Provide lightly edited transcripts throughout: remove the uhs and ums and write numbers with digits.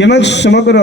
તેમજ સમગ્ર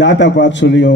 દાતા પાછોલીઓ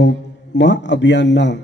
અભિયાનના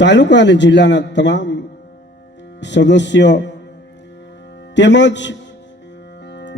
તાલુકા અને જિલ્લાના તમામ સદસ્યો તેમજ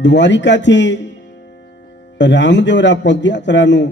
દ્વારિકાથી રામદેવરા પદયાત્રાનું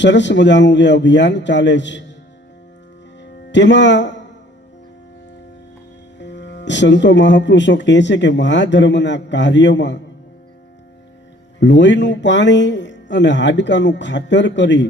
સરસ મજાનું જે અભિયાન ચાલે છે તેમાં સંતો મહાપુરુષો કહે છે કે મહાધર્મના કાર્યમાં લોહીનું પાણી અને હાડકાનું ખાતર કરી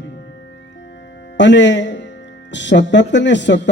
અને સતત ને સતત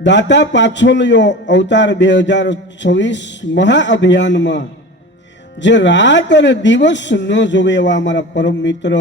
દાતા પાછોલીઓ અવતાર 2026 મહાઅભિયાનમાં જે રાત અને દિવસ ન જોવે એવા અમારા પરમ મિત્ર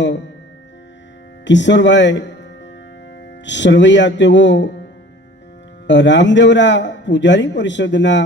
કિશોરભાઈ સરવૈયા, તેઓ રામદેવરા પૂજારી પરિષદના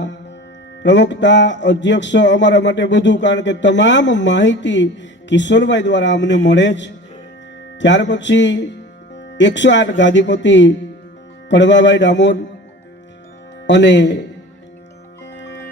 પ્રવક્તા અધ્યક્ષ અમારા માટે બધું, કારણ કે તમામ માહિતી કિશોરભાઈ દ્વારા અમને મળે છે. ત્યાર પછી 108 ગાદીપતિ કડવાભાઈ ડામોર અને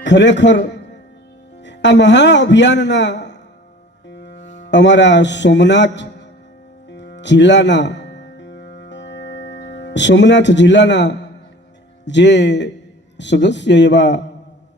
ખરેખર આ મહા અભિયાનના અમારા સોમનાથ જિલ્લાના જે સદસ્ય એવા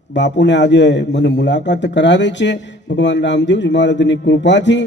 બાપુને આજે મને મુલાકાત કરાવે છે. ભગવાન રામદેવજી મહારાજની કૃપાથી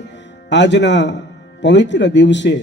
આજના પવિત્ર દિવસે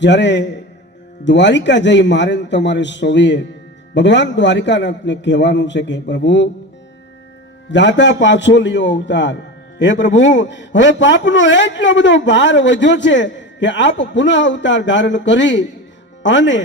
જ્યારે દ્વારિકા જઈ મારે તમારે સૌએ ભગવાન દ્વારિકાનાથને કહેવાનું છે કે પ્રભુ દાતા પાછોલીઓ અવતાર, હે પ્રભુ હવે પાપનો એટલો બધો ભાર વધ્યો છે કે આપ પુનઃ અવતાર ધારણ કરી અને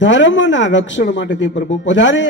ધર્મના રક્ષણ માટે પ્રભુ પધારે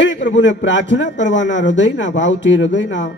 એવી પ્રભુને પ્રાર્થના કરવાના હૃદયના ભાવથી, હૃદયના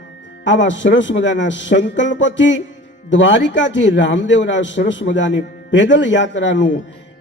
આવા સરસ મજાના સંકલ્પથી દ્વારિકાથી રામદેવરા સરસ મજાની પેદલ યાત્રાનું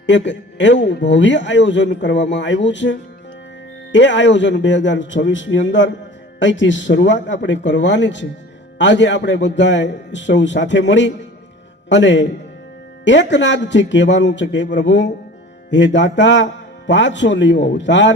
એક એવું ભવ્ય આયોજન કરવામાં આવ્યું છે. એ આયોજન 2026ની અંદર અહીંથી શરૂઆત આપણે કરવાની છે. આજે આપણે બધાએ સૌ સાથે મળી અને એક નાદથી કહેવાનું છે કે પ્રભુ હે દાતા પાછોલીઓ અવતાર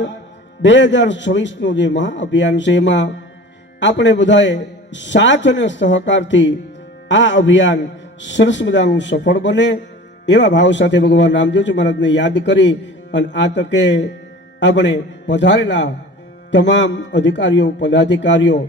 2026નું જે મહાઅભિયાન છે એમાં આપણે બધાએ સાથ અને સહકારથી આ અભિયાન સરસ મજાનું સફળ બને એવા ભાવ સાથે ભગવાન રામદેવજી મહારાજને યાદ કરી અને આ તકે આપણે પધારેલા તમામ અધિકારીઓ, પદાધિકારીઓ,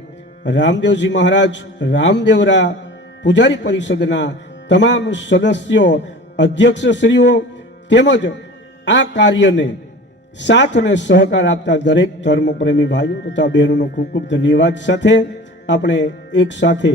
રામદેવજી મહારાજ, રામદેવરા પૂજારી પરિષદના તમામ સદસ્યો, અધ્યક્ષશ્રીઓ તેમજ આ કાર્યને સાથ અને સહકાર આપતા દરેક ધર્મપ્રેમી ભાઈઓ તથા બહેનોનો ખૂબ ખૂબ ધન્યવાદ સાથે આપણે એક સાથે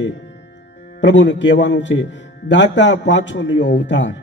પ્રભુને કહેવાનું છે દાતા પાછોલીઓ અવતાર.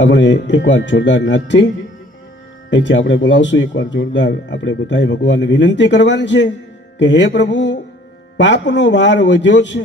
આપણે એકવાર જોરદાર નાદથી અહીંથી આપણે બોલાવશું. એકવાર જોરદાર આપણે બધાએ ભગવાનને વિનંતી કરવાની છે કે હે પ્રભુ પાપનો ભાર વધ્યો છે,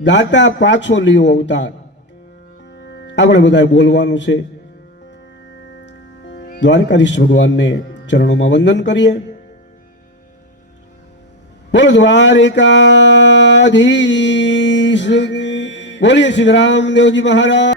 દાતા પાછોલીઓ અવતાર. આપણે બધાએ બોલવાનું છે. દ્વારકાધીશ ભગવાનને ચરણોમાં વંદન કરીએ. બોલો દ્વારકાધીશ, બોલીએ શ્રી રામદેવજી મહારાજ.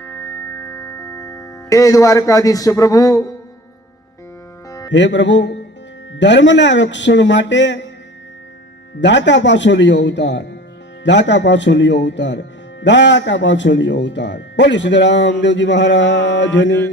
એ દ્વારકાધીશ પ્રભુ, હે પ્રભુ ધર્મના રક્ષણ માટે દાતા પાછોલીઓ અવતાર, દાતા પાછોલીઓ અવતાર, દાતા પાછોલીઓ અવતાર. બોલી શ્રી રામદેવજી મહારાજની.